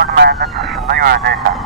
4 məhəllə çıxışında görəcəksən.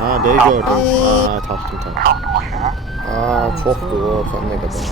Ha, deyə gördüm. Ha, tapdım. Çoxdur maşını. Ha, çoxdur o, sən nə qədər.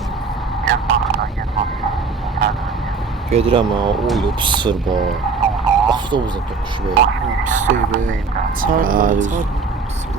Gez baxına, gez baxına. Gedirəm ha, oy, pısır bu. Avtobusa töküşüb. Pis şey be. Ha, düz.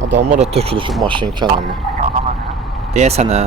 Adamlar da tökülüşüb maşının kənarına. Deyəsən hə.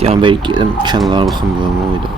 Deyəm bir gedim kənarlara baxım görüm o idi.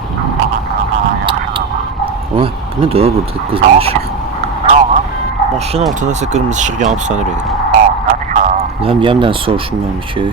Oy, bu nə də burada qızıl işıq. Nə olur? Maşının altında isə qırmızı işıq yanıb sönür. Nədir ki? Yəmdən soruşum mən ki.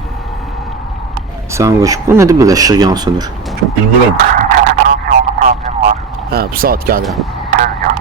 Sən qoş, bu nədir belə işıq yanıb sönür? Bilmirəm. Transiyonda problem var. Hə, bu saat gəlirəm. Tez gör.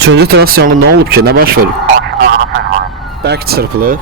Üçüncü transiyonda nə olub ki? Nə baş verib? Maşın arada ses var. Bəlkə çırpılıb.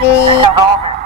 Orada